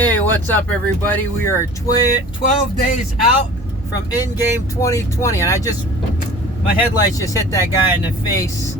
Hey, what's up, everybody? We are 12 days out from Endgame 2020, and my headlights just hit that guy in the face.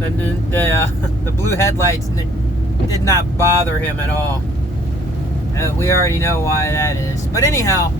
The blue headlights did not bother him at all. We already know why that is. But anyhow,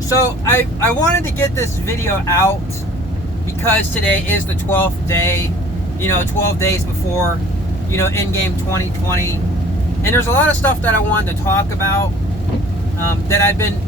so I wanted to get this video out because today is the 12th day, 12 days before, Endgame 2020. And there's a lot of stuff that I wanted to talk about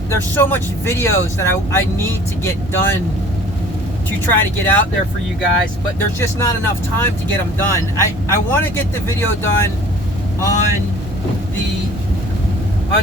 there's so much videos that I need to get done to try to get out there for you guys, but there's just not enough time to get them done. I want to get the video done on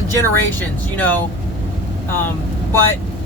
Generations, but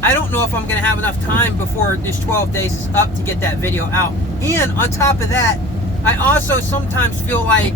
I don't know if I'm going to have enough time before this 12 days is up to get that video out. And on top of that, I also sometimes feel like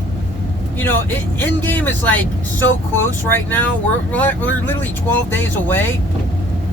Endgame is like so close right now. We're literally 12 days away,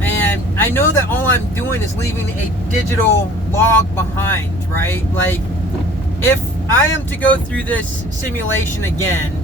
and I know that all I'm doing is leaving a digital log behind, right? Like, if I am to go through this simulation again,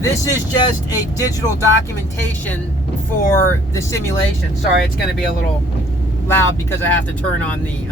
this is just a digital documentation for the simulation. Sorry, it's going to be a little loud because I have to turn on the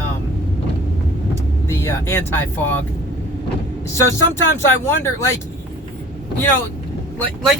anti-fog. So sometimes I wonder, like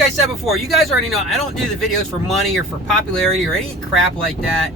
I said before, you guys already know I don't do the videos for money or for popularity or any crap like that.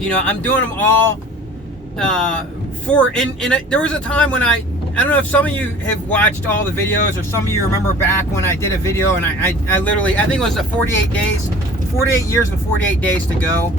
I'm doing them all there was a time when I don't know if some of you have watched all the videos, or some of you remember back when I did a video and I literally, I think it was the 48 years and 48 days to go.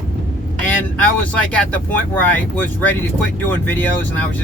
And I was like at the point where I was ready to quit doing videos, and I was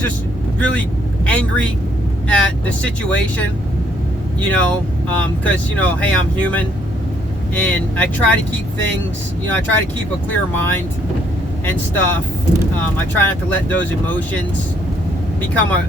just really angry at the situation. Because, hey, I'm human, and I try to keep things, I try to keep a clear mind and stuff. I try not to let those emotions become a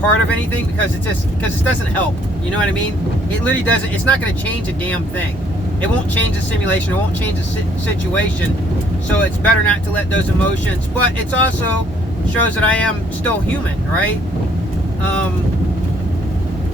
part of anything, because it doesn't help. You know what I mean? It literally doesn't. It's not going to change a damn thing. It won't change the simulation. It won't change the situation. So it's better not to let those emotions. But it's also shows that I am still human, right?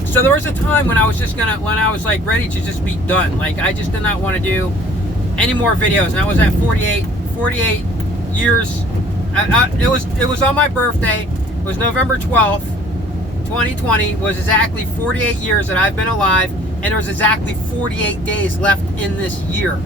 So there was a time when I was like ready to just be done. Like, I just did not want to do any more videos. And I was at 48 years. It was on my birthday. It was November 12th, 2020. Was exactly 48 years that I've been alive. And there was exactly 48 days left in this year.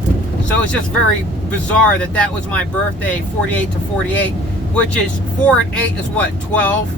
So it's just very bizarre that was my birthday, 48 to 48, which is 4 and 8 is what, 12?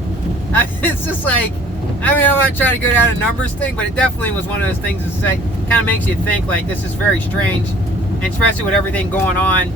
It's just like, I'm not trying to go down a numbers thing, but it definitely was one of those things that say, kind of makes you think, like, this is very strange, and especially with everything going on,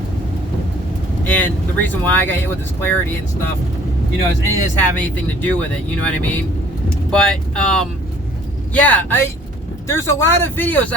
and the reason why I got hit with this clarity and stuff, it doesn't have anything to do with it, you know what I mean? But, there's a lot of videos,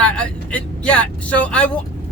so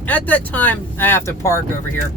at that time, I have to park over here,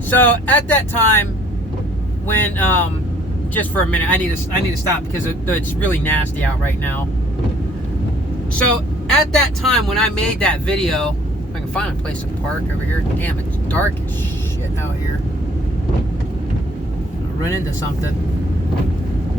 so at that time, when, just for a minute, I need to stop because it's really nasty out right now. So at that time when I made that video, if I can find a place to park over here. Damn, it's dark as shit out here. I'll run into something.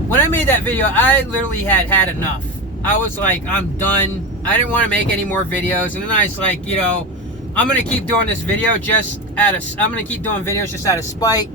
When I made that video, I literally had enough. I was like, I'm done. I didn't want to make any more videos, and then I was like, I'm gonna keep doing this video I'm gonna keep doing videos just out of spite,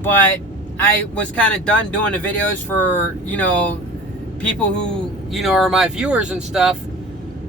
but I was kind of done doing the videos for, people who, are my viewers and stuff.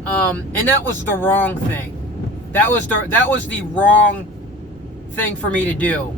And that was the wrong thing. That was the wrong thing for me to do.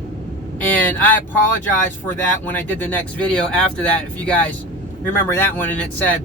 And I apologize for that when I did the next video after that. If you guys remember that one, and it said,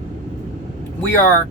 we are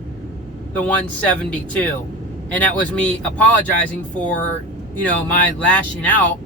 the 172. And that was me apologizing for, my lashing out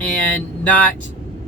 and not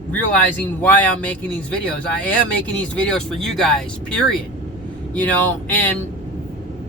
realizing why I'm making these videos. I am making these videos for you guys, period.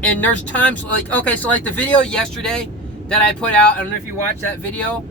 And there's times like, okay, so like the video yesterday that I put out, I don't know if you watched that video.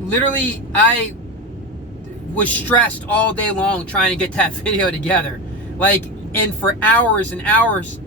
Literally, I was stressed all day long trying to get that video together. Like, and for hours and hours.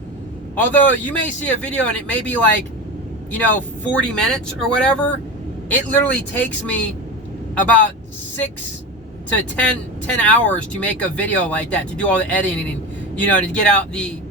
Although you may see a video and it may be like, 40 minutes or whatever, it literally takes me about 6 to 10 hours to make a video like that, to do all the editing, to get out the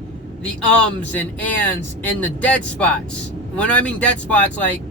ums and ands and the dead spots. when I mean dead spots, like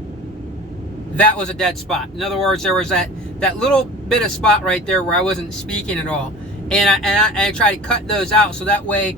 that was a dead spot. In other words, there was that little bit of spot right there where I wasn't speaking at all, and I try to cut those out so that way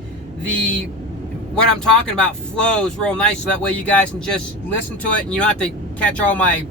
what I'm talking about flows real nice, so that way you guys can just listen to it and you don't have to catch all my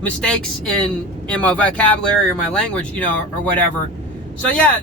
mistakes in my vocabulary or my language, or whatever. So yeah,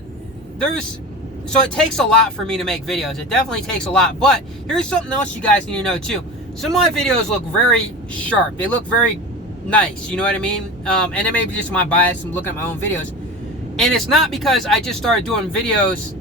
so it takes a lot for me to make videos. It definitely takes a lot. But here's something else you guys need to know too. Some of my videos look very sharp. They look very nice, you know what I mean? And it may be just my bias from looking at my own videos. And it's not because I just started doing videos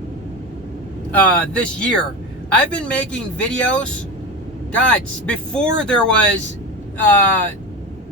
this year. I've been making videos, God, before there was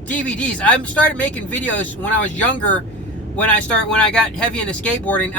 DVDs. I started making videos when I was younger. When I got heavy into skateboarding,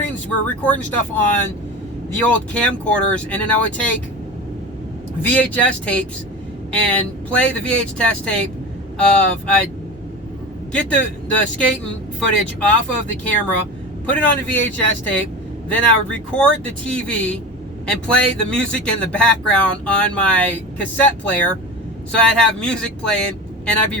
we're recording stuff on the old camcorders, and then I would take VHS tapes and play the VHS tape I'd get the skating footage off of the camera, put it on the VHS tape, then I would record the TV and play the music in the background on my cassette player. So I'd have music playing, and I'd be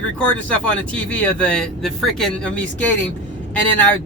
recording stuff on the TV of of me skating, and then I'd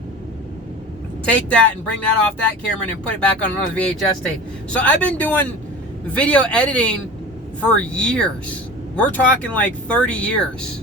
take that and bring that off that camera and then put it back on another VHS tape. So I've been doing video editing for years. We're talking like 30 years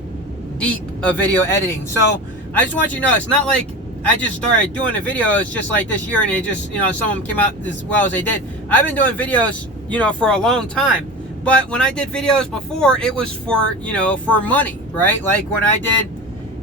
deep of video editing. So I just want you to know, it's not like I just started doing a video, it's just like this year and it just, some of them came out as well as they did. I've been doing videos, for a long time. But when I did videos before, it was for, for money, right? Like when I did,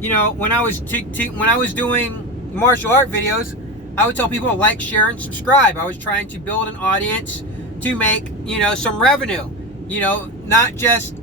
when I was doing martial art videos, I would tell people to like, share, and subscribe. I was trying to build an audience to make, some revenue, not just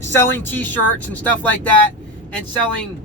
selling t-shirts and stuff like that and selling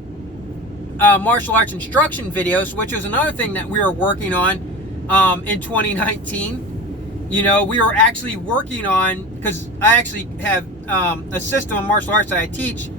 martial arts instruction videos, which was another thing that we were working on in 2019. We were actually working on, because I actually have a system of martial arts that I teach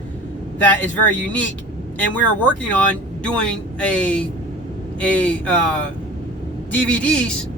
that is very unique, and we were working on doing a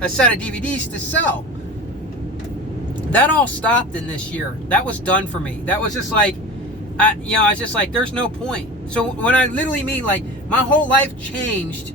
set of DVDs to sell. That all stopped in this year. That was done for me. That was just like, I was just like, there's no point. So when I literally mean like my whole life changed,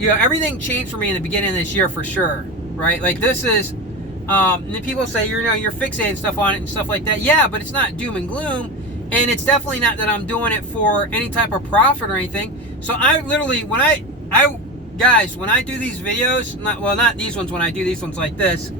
everything changed for me in the beginning of this year for sure, right? Like this is, and then people say, you're fixating stuff on it and stuff like that. Yeah, but it's not doom and gloom. And it's definitely not that I'm doing it for any type of profit or anything. So I literally, when I do these videos, not these ones, when I do these ones like this,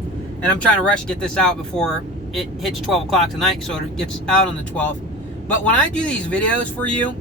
and I'm trying to rush to get this out before it hits 12 o'clock tonight, so it gets out on the 12th. But when I do these videos for you,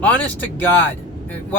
honest to God, and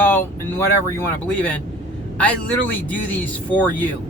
whatever you want to believe in, I literally do these for you.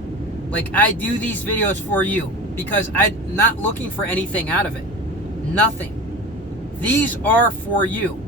Like, I do these videos for you because I'm not looking for anything out of it. Nothing. These are for you.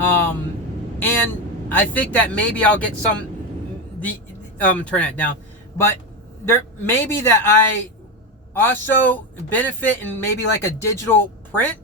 And I think that maybe I'll get turn that down. But there maybe that I also benefit in maybe like a digital print.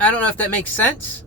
I don't know if that makes sense.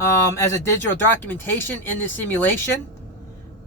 As a digital documentation in the simulation.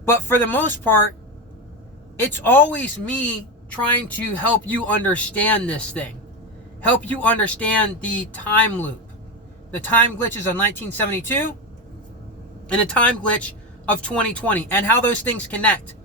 But for the most part, it's always me trying to help you understand this thing. Help you understand the time loop. The time glitches of 1972 and the time glitch of 2020 and how those things connect.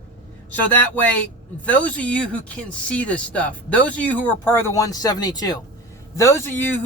So that way, those of you who can see this stuff, those of you who are part of the 172, those of you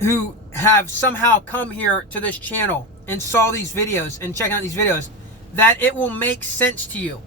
who have somehow come here to this channel and saw these videos and check out these videos, that it will make sense to you.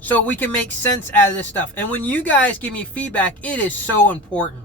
So we can make sense out of this stuff. And when you guys give me feedback, it is so important.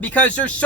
Because there's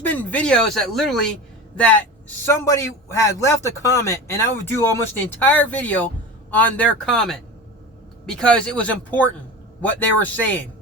been videos that literally, that somebody had left a comment and I would do almost the entire video on their comment. Because it was important, what they were saying.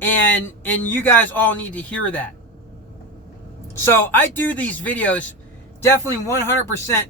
And you guys all need to hear that. So I do these videos definitely 100%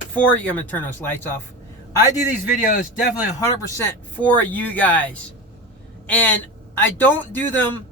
for you. I'm going to turn those lights off. I do these videos definitely 100% for you guys. And I don't do them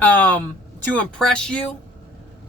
to impress you.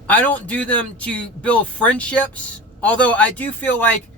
I don't do them to build friendships. Although I do feel like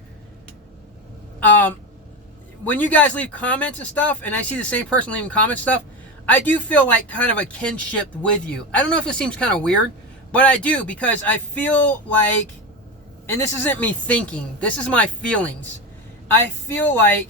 when you guys leave comments and stuff, and I see the same person leaving comments and stuff, I do feel like kind of a kinship with you. I don't know if it seems kind of weird, but I do, because I feel like, and this isn't me thinking, this is my feelings. I feel like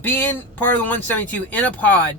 being part of the 172 in a pod,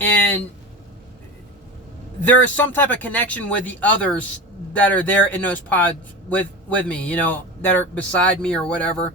and there is some type of connection with the others that are there in those pods with me, you know, that are beside me or whatever,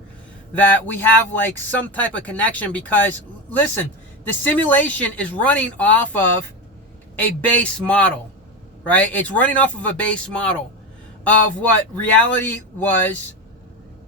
that we have like some type of connection. Because listen, the simulation is running off of a base model, right? It's running off of a base model of what reality was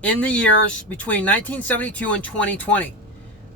in the years between 1972 and 2020.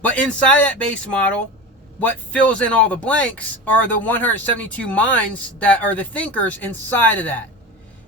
But inside that base model, what fills in all the blanks are the 172 minds that are the thinkers inside of that.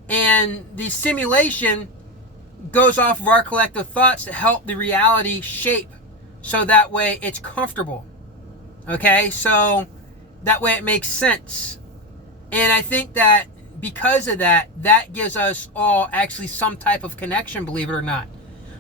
And the simulation goes off of our collective thoughts to help the reality shape, so that way it's comfortable. Okay, so that way it makes sense. And I think that because of that, that gives us all actually some type of connection, believe it or not.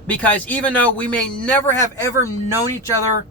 Because even though we may never have ever known each other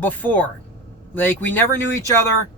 before, like we never knew each other,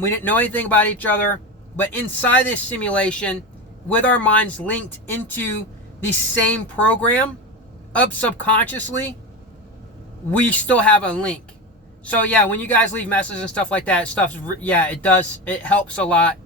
we didn't know anything about each other, but inside this simulation, with our minds linked into the same program, up subconsciously, we still have a link. So yeah, when you guys leave messages and stuff like that, it helps a lot.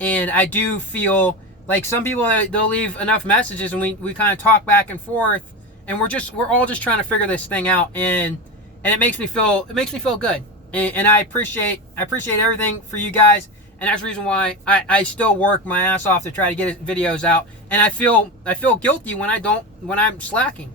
And I do feel like some people, they'll leave enough messages and we kind of talk back and forth, and we're all just trying to figure this thing out, and it makes me feel good. And I appreciate everything for you guys, and that's the reason why I still work my ass off to try to get videos out. And I feel guilty when I'm slacking.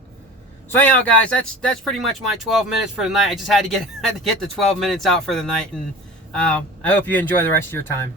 So anyhow, guys, that's pretty much my 12 minutes for the night. I just had to get the 12 minutes out for the night, and I hope you enjoy the rest of your time.